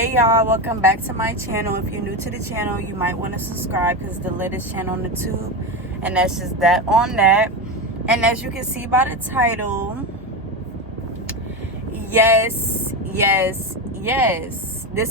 Hey y'all, welcome back to my channel. If you're new to the channel, you might want to subscribe because it's the latest channel on the tube, and that's just that on that. And as you can see by the title, yes, this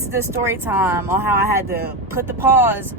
is the story time on how I had to put the pause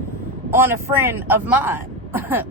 on a friend of mine.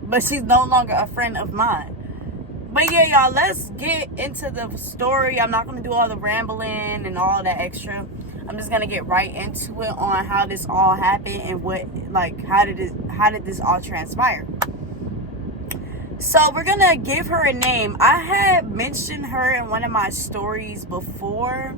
But she's no longer a friend of mine. But yeah, y'all, let's get into the story. I'm not going to do all the rambling and all that extra. I'm just going to get right into it on how this all happened and how did this all transpire. So we're going to give her a name. I had mentioned her in one of my stories before.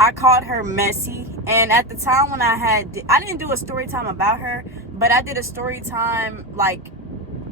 I called her Messy. And at the time when I didn't do a story time about her, but I did a story time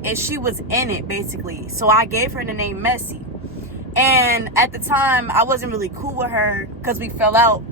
and she was in it basically. So I gave her the name Messy. And at the time, I wasn't really cool with her because we fell out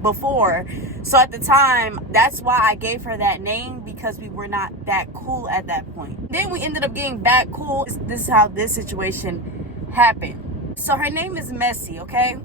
before. So at the time, that's why I gave her that name, because we were not that cool at that point. Then we ended up getting back cool. This is how this situation happened. So her name is Messy, okay?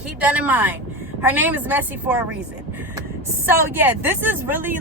Keep that in mind. Her name is Messy for a reason. So yeah, this is really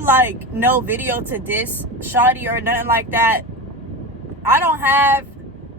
no video to diss shawty or nothing like that. I don't have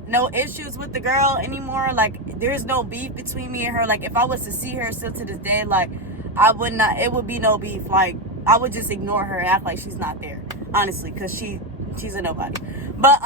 no issues with the girl anymore. There's no beef between me and her. If I was to see her still to this day, it would be no beef. I would just ignore her and act like she's not there, honestly, because she's a nobody. But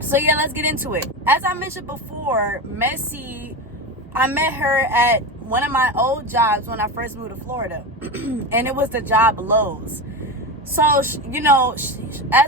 so yeah, let's get into it. As I mentioned before, Messy, I met her at one of my old jobs when I first moved to Florida. And it was the job Lowe's. So, as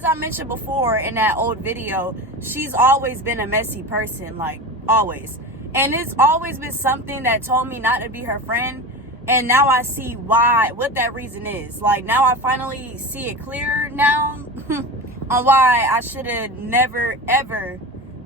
I mentioned before in that old video, she's always been a messy person, always. And it's always been something that told me not to be her friend. And now I see what that reason is. Now I finally see it clear now on why I should have never, ever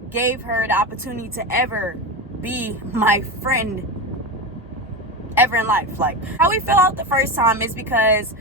gave her the opportunity to ever be my friend ever in life. How we fell out the first time is because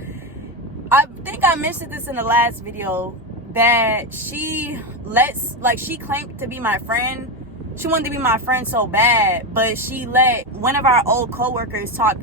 I think I mentioned this in the last video, that she claimed to be my friend. She wanted to be my friend so bad, but she let one of our old coworkers talk,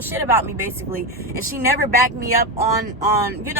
shit about me basically. And she never backed me up on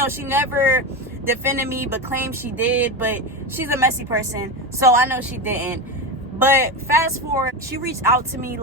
she never defended me, but claimed she did. But she's a messy person, so I know she didn't. But fast forward, she reached out to me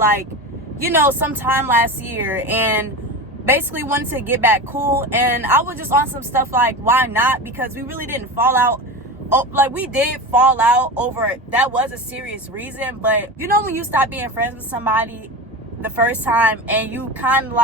sometime last year and basically wanted to get back cool. And I was just on some stuff why not? Because we really didn't fall out. We did fall out over, that was a serious reason. But when you stop being friends with somebody the first time and you kind of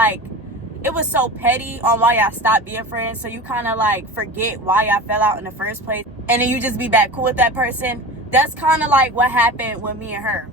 it was so petty on why y'all stopped being friends, so you kind of forget why y'all fell out in the first place, and then you just be back cool with that person. That's kind of what happened with me and her.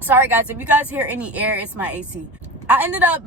Sorry guys, if you guys hear any air, it's my AC. I ended up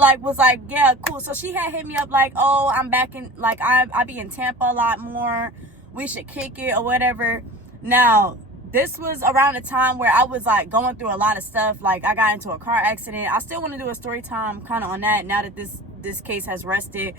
yeah, cool. So she had hit me up oh, I'm back in, I be in Tampa a lot more. We should kick it or whatever. Now, this was around the time where I was going through a lot of stuff. I got into a car accident. I still want to do a story time kind of on that now that this case has rested.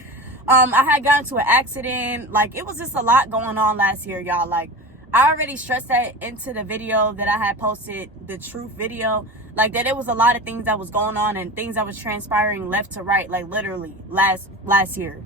I had gotten into an accident. It was just a lot going on last year, y'all. I already stressed that into the video that I had posted, the truth video. That it was a lot of things that was going on and things that was transpiring left to right, literally last year.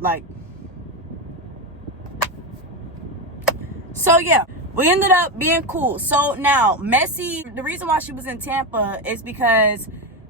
So yeah, we ended up being cool. So now Messy, the reason why she was in Tampa is because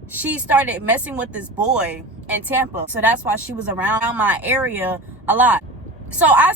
she started messing with this boy in Tampa. So that's why she was around my area a lot. So I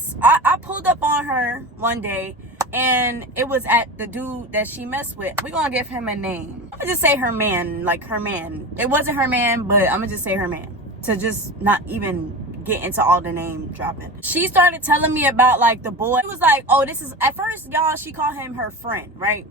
pulled up on her one day, and it was at the dude that she messed with. We're going to give him a name. I'm going to just say her man, her man. It wasn't her man, but I'm going to just say her man, to just not even get into all the name dropping. She started telling me about, the boy. It was oh, this is, at first, y'all, she called him her friend, right?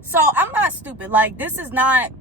So I'm not stupid. This is not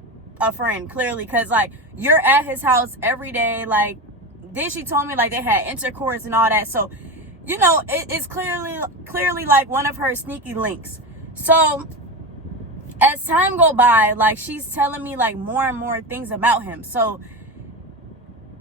a friend, clearly, because, you're at his house every day. Then she told me, they had intercourse and all that. So, it's clearly one of her sneaky links. So as time go by, she's telling me more and more things about him. So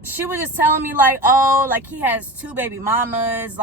she was just telling me oh, he has 2 baby mamas,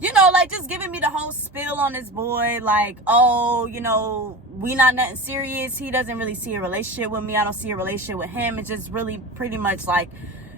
you know, like, just giving me the whole spiel on this boy, like, oh, you know, we not nothing serious. He doesn't really see a relationship with me. I don't see a relationship with him. It's just really pretty much like,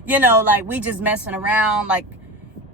you know, like, we just messing around. Like,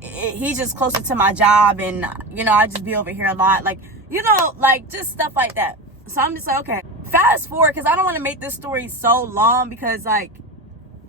he's just closer to my job, and, you know, I just be over here a lot. Like, you know, like, just stuff like that. So I'm just like, okay. Fast forward, because I don't want to make this story so long, because, like,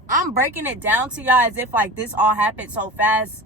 I'm breaking it down to y'all as if, like, this all happened so fast,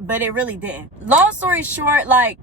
but it really didn't. Long story short, like,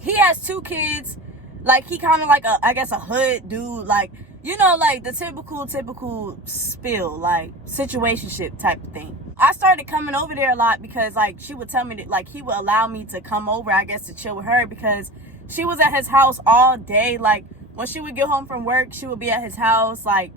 he has 2 kids. Like, he kind of like I guess a hood dude. Like, you know, like the typical spill, like situationship type of thing. I started coming over there a lot because, like, she would tell me that, like, he would allow me to come over, I guess, to chill with her, because she was at his house all day. Like, when she would get home from work, she would be at his house, like,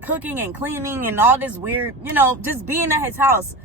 cooking and cleaning and all this weird, you know, just being at his house.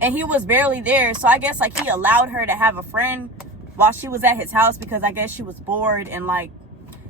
And he was barely there. So I guess, like, he allowed her to have a friend while she was at his house, because I guess she was bored. And, like,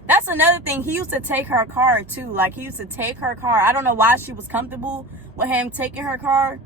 that's another thing. He used to take her car, too. Like, he used to take her car. I don't know why she was comfortable with him taking her car.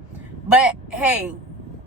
But, hey,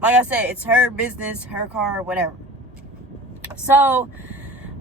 like I said, it's her business, her car, whatever. So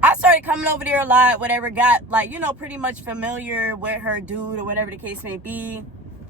I started coming over there a lot, whatever. Got, like, you know, pretty much familiar with her dude or whatever the case may be.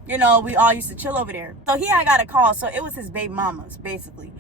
You know, we all used to chill over there. So he had got a call. So it was his baby mama's, basically.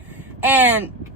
And,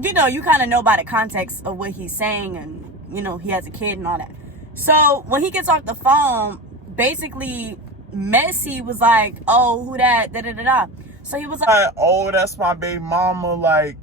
you know, you kind of know by the context of what he's saying. And, you know, he has a kid and all that. So when he gets off the phone, basically, Messi was like, oh, who that? Da-da-da-da. So he was like, oh, that's my baby mama. Like,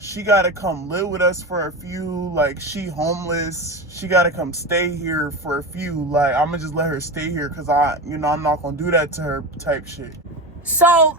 she got to come live with us for a few. Like, she homeless. She got to come stay here for a few. Like, I'm going to just let her stay here because I'm not going to do that to her type shit. So,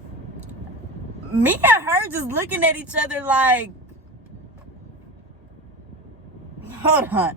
me and her just looking at each other like, hold on.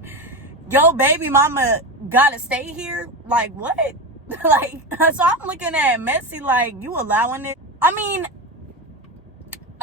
Yo, baby mama got to stay here? Like, what? Like, so I'm looking at Messi like, you allowing it? I mean,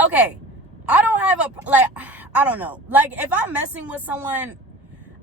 okay. I don't have I don't know. Like, if I'm messing with someone,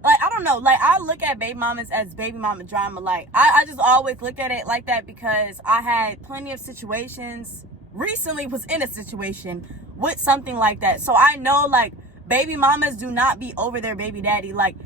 like, I don't know. Like, I look at baby mamas as baby mama drama. Like, I just always look at it like that, because I had plenty of situations. Recently was in a situation with something like that. So I know, like, baby mamas do not be over their baby daddy. Like,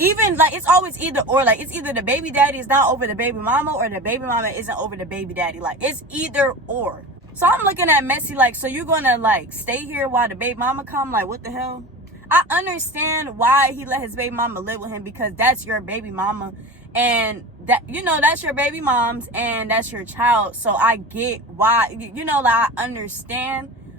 even, like, it's always either or. Like, it's either the baby daddy is not over the baby mama, or the baby mama isn't over the baby daddy. Like, it's either or. So I'm looking at Messi like, so you're gonna, like, stay here while the baby mama come? Like, what the hell? I understand why he let his baby mama live with him, because that's your baby mama, and that, you know, that's your baby mom's, and that's your child. So I get why, you know, like, I understand.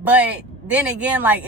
But then again, like,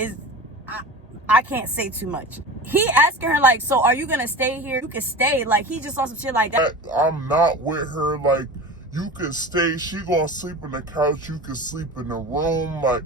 I can't say too much. He asking her like, so are you gonna stay here? You can stay. Like, he just saw some shit like that. I'm not with her. Like, you can stay. She gonna sleep on the couch. You can sleep in the room. Like,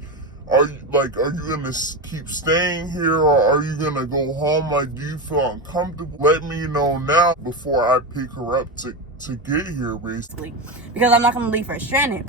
are you gonna keep staying here, or are you gonna go home? Like, do you feel uncomfortable? Let me know now before I pick her up to get here, basically. Because I'm not gonna leave her stranded.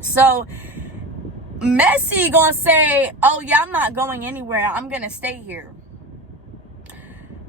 So Messi gonna say, oh yeah, I'm not going anywhere. I'm gonna stay here.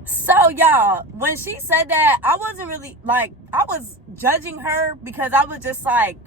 So, y'all, when she said that, I wasn't really, like, I was judging her, because I was just like,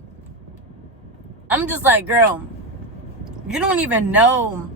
I'm just like, girl, you don't even know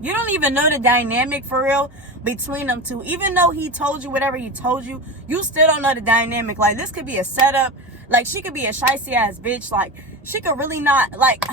the dynamic for real between them two. Even though he told you whatever he told you, you still don't know the dynamic. Like, this could be a setup. Like, she could be a shicey ass bitch. Like, she could really not, like,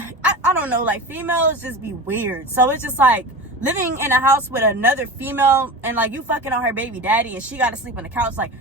I don't know, like, females just be weird. So it's just like, living in a house with another female, and, like, you fucking on her baby daddy, and she got to sleep on the couch. Like,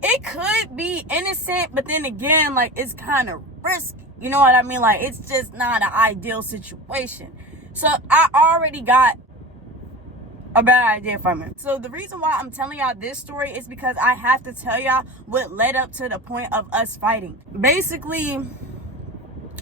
it could be innocent, but then again, like, it's kind of risky. You know what I mean? Like, it's just not an ideal situation. So I already got a bad idea from it. So the reason why I'm telling y'all this story is because I have to tell y'all what led up to the point of us fighting. Basically,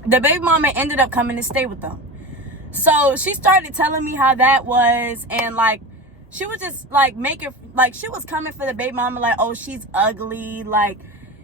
the baby mama ended up coming to stay with them. So she started telling me how that was, and, like, she was just, like, making, like, she was coming for the baby mama, like, oh, she's ugly, like,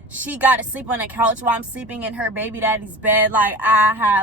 she got to sleep on the couch while I'm sleeping in her baby daddy's bed, like,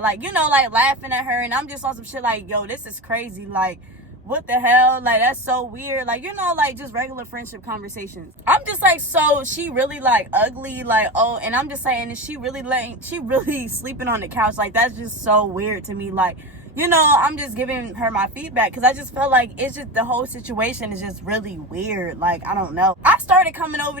like, you know, like, laughing at her, and I'm just on some shit like, yo, this is crazy, like, what the hell, like, that's so weird, like, you know, like, just regular friendship conversations. I'm just like, so she really, like, ugly, like, oh, and I'm just saying, is she really sleeping on the couch? Like, that's just so weird to me. Like, you know, I'm just giving her my feedback because I just felt like it's just, the whole situation is just really weird. Like, I don't know. I started coming over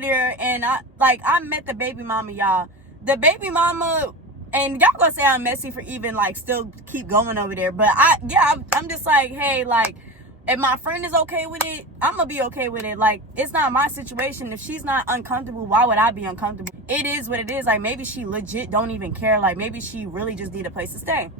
there and I met the baby mama, y'all. The baby mama, and y'all gonna say I'm messy for even like still keep going over there. But I'm just like, hey, like, if my friend is okay with it, I'm gonna be okay with it. Like, it's not my situation. If she's not uncomfortable, why would I be uncomfortable? It is what it is. Like, maybe she legit don't even care. Like, maybe she really just need a place to stay.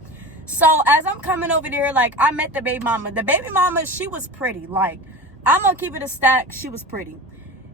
So as I'm coming over there, like, I met the baby mama. The baby mama, she was pretty. Like, I'm gonna keep it a stack. She was pretty.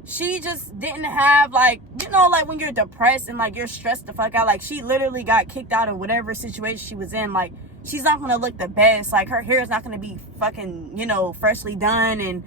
She just didn't have, like, you know, like when you're depressed and like you're stressed the fuck out. Like, she literally got kicked out of whatever situation she was in. Like, she's not gonna look the best. Like, her hair is not gonna be fucking, you know, freshly done, and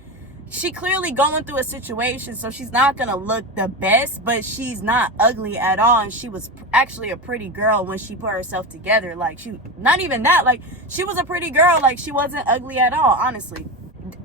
she clearly going through a situation, so she's not gonna look the best, but she's not ugly at all. And she was actually a pretty girl when she put herself together. Like, she, not even that, like, she was a pretty girl. Like, she wasn't ugly at all, honestly.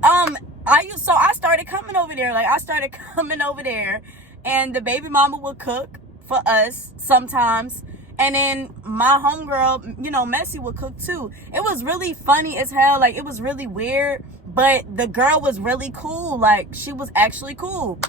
I started coming over there. Like, I started coming over there, and the baby mama would cook for us sometimes. And then my homegirl, you know, Messy, would cook too. It was really funny as hell. Like, it was really weird, but the girl was really cool. Like, she was actually cool.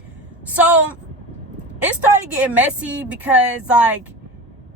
So it started getting messy because, like,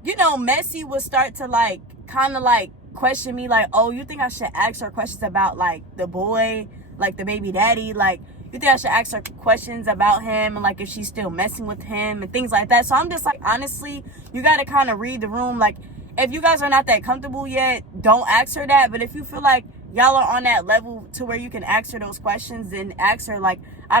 you know, Messy would start to, like, kind of, like, question me, like, oh, you think I should ask her questions about, like, the boy, like, the baby daddy? Like, you think I should ask her questions about him and, like, if she's still messing with him and things like that? So I'm just like, honestly, you got to kind of read the room. Like, if you guys are not that comfortable yet, don't ask her that. But if you feel like y'all are on that level to where you can ask her those questions, then ask her. Like, I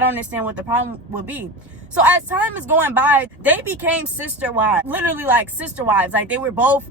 don't understand what the problem would be. So as time is going by, they became sister wives. Literally, like, sister wives. Like, they were both,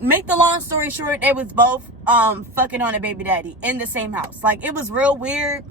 make the long story short, they was both fucking on a baby daddy in the same house. Like, it was real weird.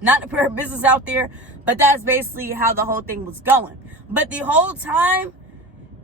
Not to put her business out there, but that's basically how the whole thing was going. But the whole time,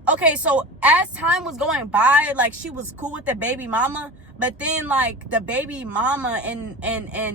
okay, so as time was going by, like, she was cool with the baby mama, but then, like, the baby mama and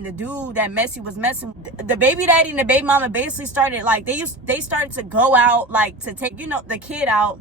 the dude that Messy was messing with, the baby daddy and the baby mama basically started, like, they started to go out, like, to take, you know, the kid out,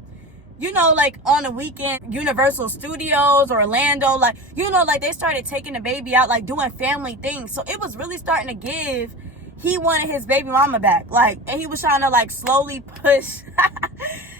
you know, like, on the weekend, Universal Studios, Orlando, like, you know, like, they started taking the baby out, like, doing family things. So it was really starting to give. He wanted his baby mama back, like, and he was trying to, like, slowly push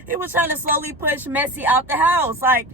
he was trying to slowly push Messy out the house. Like,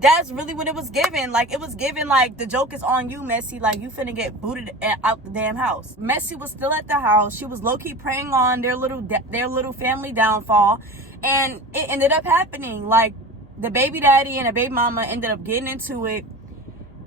that's really what it was giving. Like, it was giving, like, the joke is on you, Messy. Like, you finna get booted out the damn house. Messy was still at the house. She was low-key preying on their little family downfall. And it ended up happening. Like, the baby daddy and the baby mama ended up getting into it.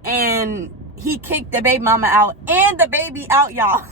And he kicked the baby mama out and the baby out, y'all.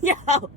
Yo,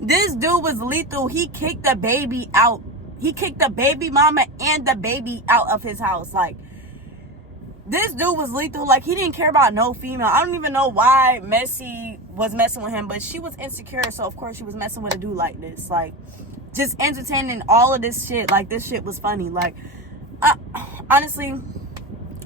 this dude was lethal. He kicked the baby out. He kicked the baby mama and the baby out of his house. Like, this dude was lethal. Like, he didn't care about no female. I don't even know why Messy was messing with him, but she was insecure, so of course she was messing with a dude like this. Like, just entertaining all of this shit. Like, this shit was funny. Like, honestly.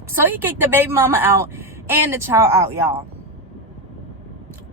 So he kicked the baby mama out and the child out, y'all.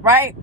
Right?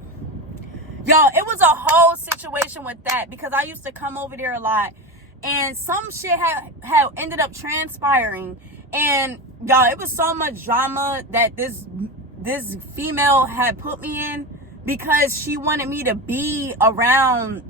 Y'all, it was a whole situation with that because I used to come over there a lot, and some shit had ended up transpiring, and y'all, it was so much drama that this female had put me in because she wanted me to be around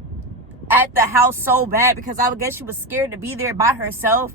at the house so bad because I would guess she was scared to be there by herself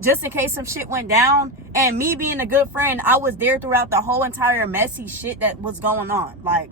just in case some shit went down. And me being a good friend, I was there throughout the whole entire messy shit that was going on. Like,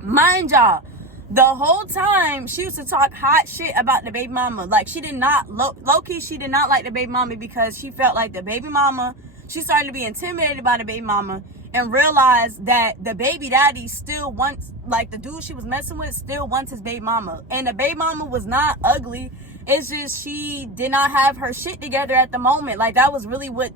mind y'all, the whole time she used to talk hot shit about the baby mama. Like, she did not, low-key, she did not like the baby mama because she felt like the baby mama, she started to be intimidated by the baby mama and realized that the baby daddy still wants, like, the dude she was messing with still wants his baby mama. And the baby mama was not ugly. It's just she did not have her shit together at the moment. Like, that was really what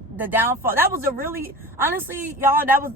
the downfall. That was a really, honestly, y'all, that was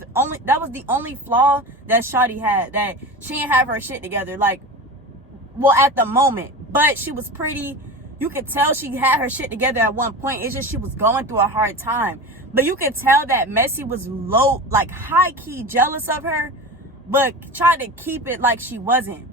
the only flaw that Shawty had. That she didn't have her shit together. Like, well, at the moment. But she was pretty. You could tell she had her shit together at one point. It's just she was going through a hard time. But you could tell that Messy was low, like, high-key jealous of her, but tried to keep it like she wasn't.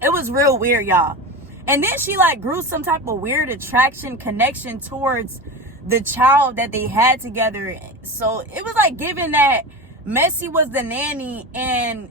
It was real weird, y'all. And then she, like, grew some type of weird attraction, connection towards the child that they had together. So it was like given that Messy was the nanny and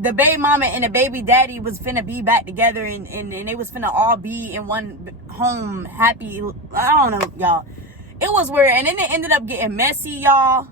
the baby mama and the baby daddy was finna be back together, and they was finna all be in one home happy. I don't know, y'all. It was weird. And then it ended up getting messy, y'all.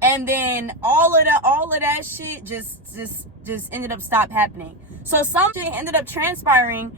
And then all of that shit just ended up stop happening. So something ended up transpiring.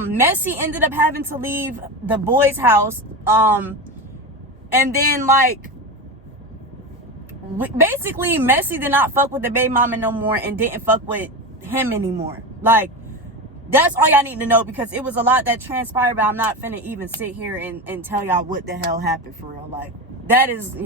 Messy ended up having to leave the boy's house. And then like basically Messy did not fuck with the baby mama no more and didn't fuck with him anymore. Like, that's all y'all need to know, because it was a lot that transpired, but I'm not finna even sit here and tell y'all what the hell happened for real. Like, that is,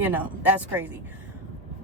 that's crazy.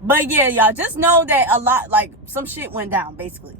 But yeah, y'all just know that a lot, like, some shit went down basically.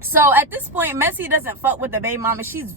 So at this point, Messy doesn't fuck with the baby mama. She's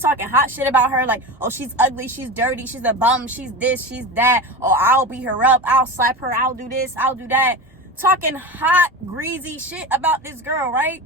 talking hot shit about her, like, oh, she's ugly, she's dirty, she's a bum, she's this, she's that. Oh, I'll beat her up, I'll slap her, I'll do this, I'll do that. Talking hot, greasy shit about this girl, right?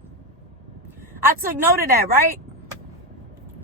I took note of that, right?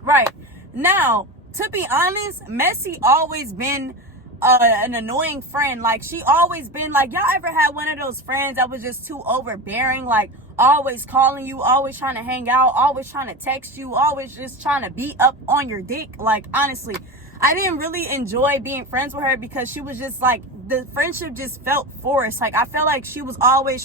Right. Now, to be honest, Messy always been an annoying friend. Like, she always been like, y'all ever had one of those friends that was just too overbearing? Like, always calling you, always trying to hang out, always trying to text you, always just trying to be up on your dick. Like, honestly, I didn't really enjoy being friends with her because she was just like, the friendship just felt forced. Like, I felt like she was always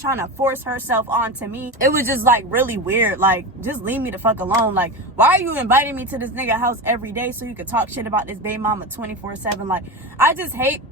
trying to force herself onto me. It was just like really weird. Like, just leave me the fuck alone. Like, why are you inviting me to this nigga house every day so you could talk shit about this baby mama 24/7? Like, I just hate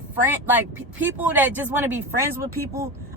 people that just want to be friends with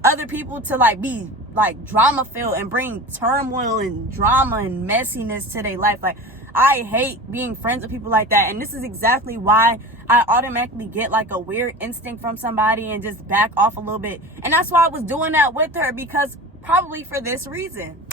other people to like be like drama filled and bring turmoil and drama and messiness to their life. Like, I hate being friends with people like that. And this is exactly why I automatically get like a weird instinct from somebody and just back off a little bit. And that's why I was doing that with her, because probably for this reason.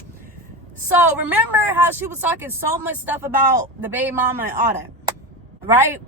So remember how she was talking so much stuff about the baby mama and all that, right?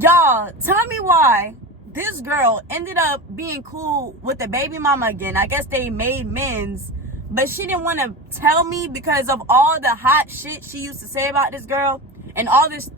Y'all, tell me why this girl ended up being cool with the baby mama again. I guess they made amends, but she didn't want to tell me because of all the hot shit she used to say about this girl. And all this,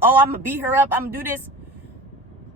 oh, I'm going to beat her up, I'm going to do this.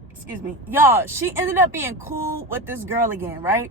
Excuse me. Y'all, she ended up being cool with this girl again, right?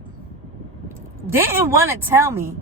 Didn't want to tell me.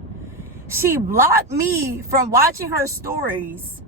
She blocked me from watching her stories.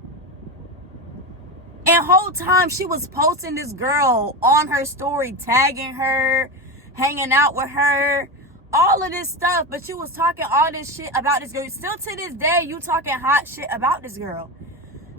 And whole time she was posting this girl on her story, tagging her, hanging out with her, all of this stuff. But she was talking all this shit about this girl. Still to this day, you talking hot shit about this girl.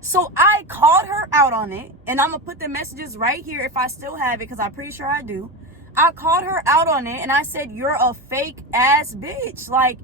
So I called her out on it, and I'm going to put the messages right here if I still have it, because I'm pretty sure I do. I called her out on it, and I said, you're a fake ass bitch. Like,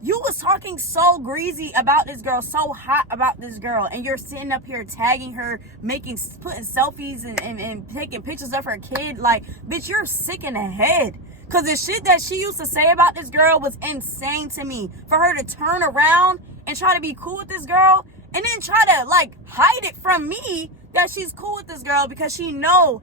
you was talking so greasy about this girl, so hot about this girl, and you're sitting up here tagging her, putting selfies and taking pictures of her kid. Like, bitch, you're sick in the head. Because the shit that she used to say about this girl was insane to me. For her to turn around and try to be cool with this girl, and then try to like hide it from me that she's cool with this girl, because she know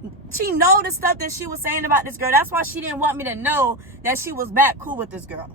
the stuff that she was saying about this girl. That's why she didn't want me to know that she was back cool with this girl.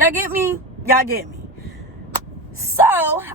Y'all get me? Y'all get me? So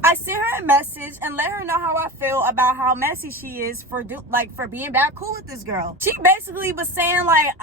I sent her a message and let her know how I feel about how messy she is for being back cool with this girl. She basically was saying like,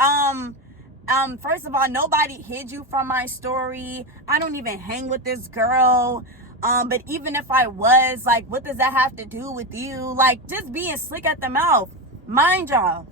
first of all, nobody hid you from my story. I don't even hang with this girl. But even if I was, like, what does that have to do with you? Like, just being slick at the mouth. Mind y'all.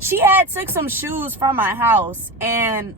She had took some shoes from my house, and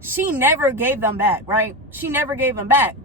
she never gave them back, right? She never gave them back.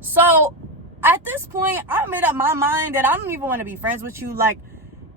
So at this point, I made up my mind that I don't even want to be friends with you. Like,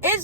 it's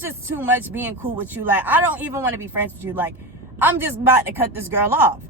just too much being cool with you. Like, I don't even want to be friends with you. Like, I'm just about to cut this girl off.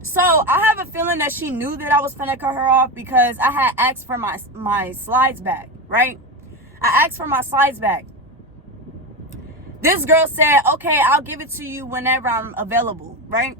So I have a feeling that she knew that I was finna cut her off, because I had asked for my slides back, right? I asked for my slides back. This girl said, okay, I'll give it to you whenever I'm available, right?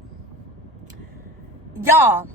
Y'all,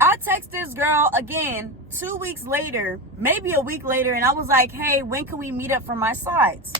I text this girl again 2 weeks later, maybe a week later, and I was like, hey, when can we meet up for my slides?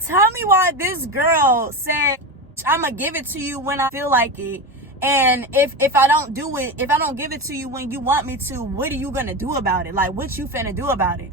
Tell me why this girl said, I'm gonna give it to you when I feel like it, And if I don't do it, if I don't give it to you when you want me to, what are you gonna do about it? Like, what you finna do about it?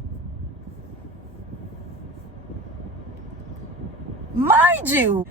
Mind you,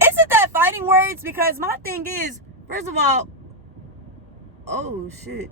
isn't that fighting words? Because my thing is, first of all, oh shit,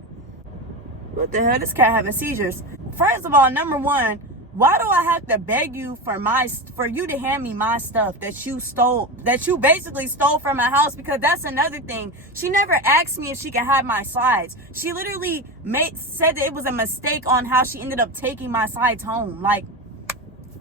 what the hell? This cat having seizures. First of all, number one, why do I have to beg you for you to hand me my stuff that you stole, that you basically stole from my house? Because that's another thing. She never asked me if she could have my slides. She literally said that it was a mistake on how she ended up taking my slides home. Like,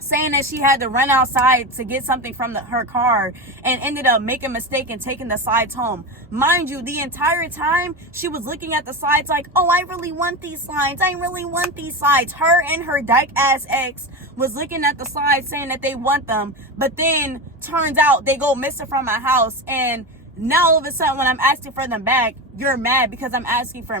saying that she had to run outside to get something from her car and ended up making a mistake and taking the slides home. Mind you, the entire time she was looking at the slides like, oh, I really want these slides. I really want these slides. Her and her dyke ass ex was looking at the slides saying that they want them. But then turns out they go missing from my house. And now all of a sudden when I'm asking for them back, you're mad because I'm asking for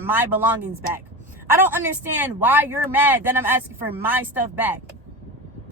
my belongings back. I don't understand why you're mad that I'm asking for my stuff back.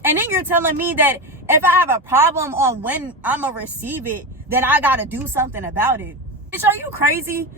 And then you're telling me that if I have a problem on when I'm going to receive it, then I got to do something about it. Bitch, are you crazy?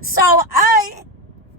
So I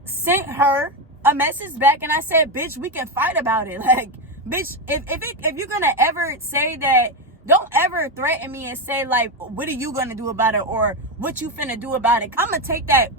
sent her a message back and I said, bitch, we can fight about it. Like, bitch, if you're going to ever say that, don't ever threaten me and say, like, what are you going to do about it or what you finna do about it. I'm going to take that.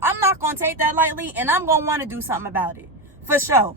I'm not going to take that lightly, and I'm going to want to do something about it. For sure.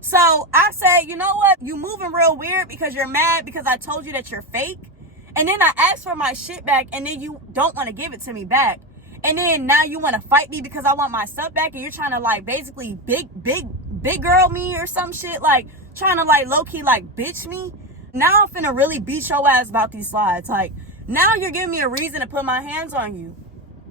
So I said, you know what? You moving real weird because you're mad because I told you that you're fake. And then I asked for my shit back and then you don't want to give it to me back. And then now you want to fight me because I want my stuff back and you're trying to like basically big girl me or some shit. Like trying to like low key like bitch me. Now I'm finna really beat your ass about these slides. Like now you're giving me a reason to put my hands on you.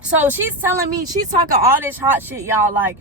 So she's telling me, she's talking all this hot shit, y'all. Like,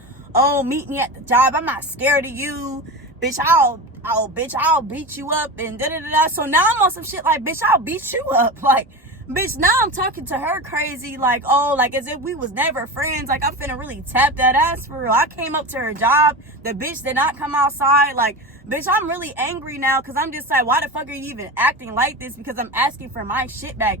oh, meet me at the job. I'm not scared of you. Bitch, I'll beat you up and da-da-da-da. So now I'm on some shit like, bitch, I'll beat you up. Like, bitch, now I'm talking to her crazy. Like, oh, like as if we was never friends. Like, I'm finna really tap that ass for real. I came up to her job. The bitch did not come outside. Like, bitch, I'm really angry now because I'm just like, why the fuck are you even acting like this? Because I'm asking for my shit back.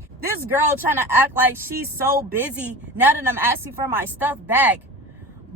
This girl trying to act like she's so busy now that I'm asking for my stuff back.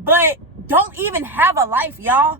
But don't even have a life, y'all.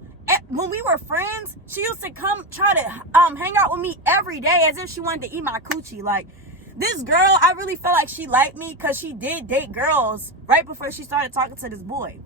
When we were friends, she used to come try to hang out with me every day as if she wanted to eat my coochie. Like, this girl, I really felt like she liked me because she did date girls right before she started talking to this boy.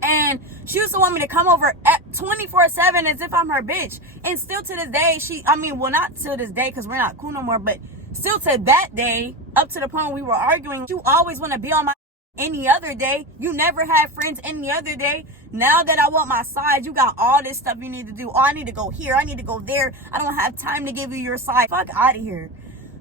And she used to want me to come over at 24/7 as if I'm her bitch. And still to this day, not to this day because we're not cool no more, but still to that day, up to the point when we were arguing, you always want to be on my any other day. You never had friends any other day. Now that I want my side, you got all this stuff you need to do. Oh, I need to go here. I need to go there. I don't have time to give you your side. Fuck out of here.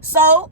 So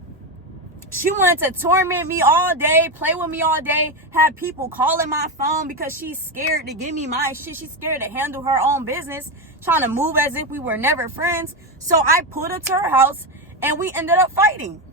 she wanted to torment me all day, play with me all day, have people calling my phone because she's scared to give me my shit. She's scared to handle her own business, trying to move as if we were never friends. So I pulled up to her house and we ended up fighting.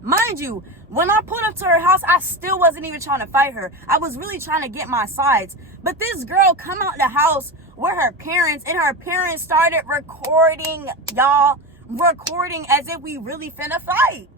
Mind you, when I pulled up to her house, I still wasn't even trying to fight her. I was really trying to get my sides. But this girl come out the house with her parents, and her parents started recording, y'all, recording as if we really finna fight.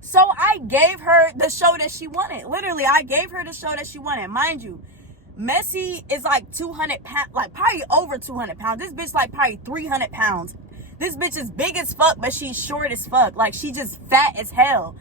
So I gave her the show that she wanted. Literally, I gave her the show that she wanted. Mind you, Messi is like 200 pounds, like probably over 200 pounds. This bitch like probably 300 pounds. This bitch is big as fuck, but she's short as fuck. Like, she just fat as hell.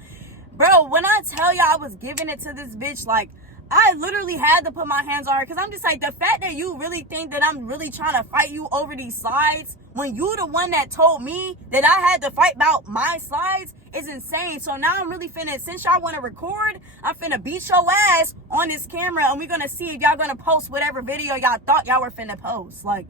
Bro, when I tell y'all I was giving it to this bitch, like, I literally had to put my hands on her. Because I'm just like, the fact that you really think that I'm really trying to fight you over these slides, when you the one that told me that I had to fight about my slides, is insane. So now I'm really finna, since y'all want to record, I'm finna beat your ass on this camera. And we're going to see if y'all going to post whatever video y'all thought y'all were finna post. Like,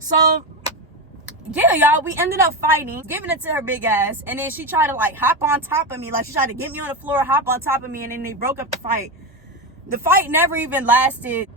so yeah, y'all, we ended up fighting, giving it to her big ass, and then she tried to like hop on top of me, like she tried to get me on the floor, hop on top of me, and then they broke up the fight. The fight never even lasted.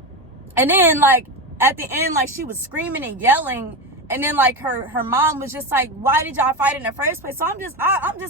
And then like at the end, like she was screaming and yelling, and then like her mom was just like, why did y'all fight in the first place? So I'm just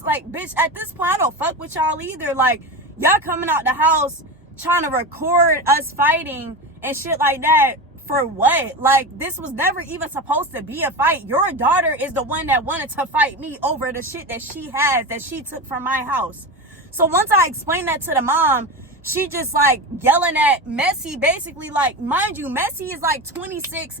like, bitch, at this point I don't fuck with y'all either. Like, y'all coming out the house trying to record us fighting and shit like that. For what? Like, this was never even supposed to be a fight. Your daughter is the one that wanted to fight me over the shit that she has, that she took from my house. So once I explained that to the mom, she just like yelling at Messy, basically like, mind you, Messy is like 26,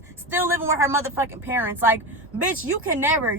still living with her motherfucking parents. Like, bitch, you can never.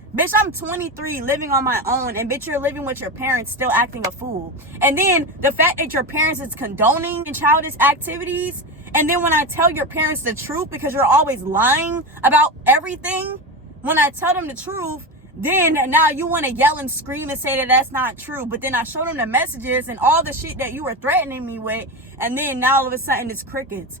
Bitch, I'm 23, living on my own, and bitch, you're living with your parents, still acting a fool. And then the fact that your parents is condoning childish activities, and then when I tell your parents the truth, because you're always lying about everything, when I tell them the truth, then now you want to yell and scream and say that that's not true. But then I show them the messages and all the shit that you were threatening me with, and then now all of a sudden it's crickets.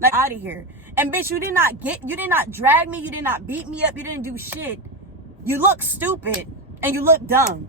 Like, out of here. And bitch, you did not drag me, you did not beat me up, you didn't do shit. You look stupid and you look dumb.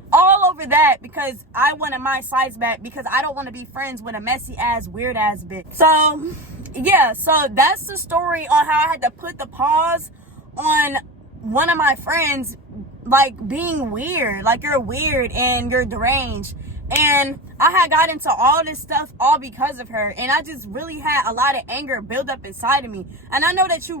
All over that because I wanted my size back, because I don't want to be friends with a messy ass, weird ass bitch. So yeah, so that's the story on how I had to put the pause on one of my friends like being weird. Like, you're weird and you're deranged. And I had got into all this stuff all because of her. And I just really had a lot of anger build up inside of me. And I know that you're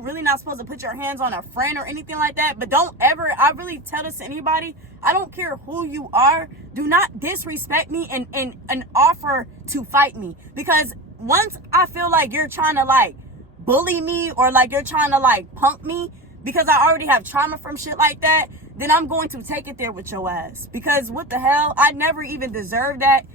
really not supposed to put your hands on a friend or anything like that. But don't ever, I really tell this to anybody. I don't care who you are. Do not disrespect me and offer to fight me. Because once I feel like you're trying to like bully me or like you're trying to like punk me, because I already have trauma from shit like that, then I'm going to take it there with your ass. Because what the hell? I never even deserved that.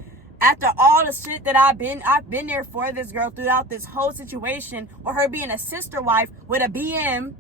After all the shit that I've been there for this girl throughout this whole situation, with her being a sister wife with a BM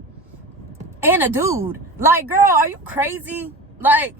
and a dude. Like, girl, are you crazy? Like,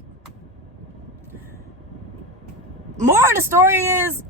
more of the story is,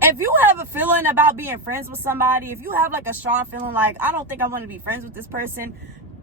if you have a feeling about being friends with somebody, if you have like a strong feeling like, I don't think I want to be friends with this person,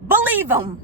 believe them.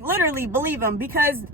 Literally believe them, because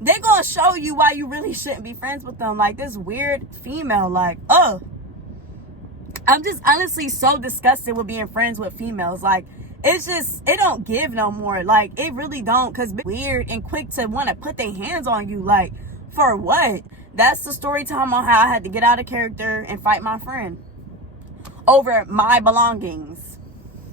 they're gonna show you why you really shouldn't be friends with them. Like, this weird female, like, I'm just honestly so disgusted with being friends with females. Like, it's just, it don't give no more. Like, it really don't, because weird and quick to want to put their hands on you. Like, for what? That's the story time on how I had to get out of character and fight my friend over my belongings.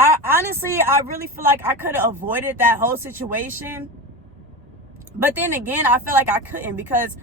I really feel like I could have avoided that whole situation. But then again, I feel like I couldn't, because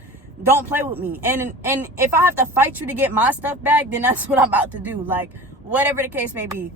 don't play with me. And if I have to fight you to get my stuff back, then that's what I'm about to do. Like, whatever the case may be.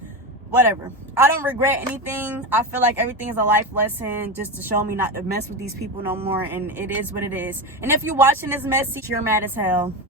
Whatever. I don't regret anything. I feel like everything is a life lesson just to show me not to mess with these people no more. And it is what it is. And if you're watching this messy, you're mad as hell.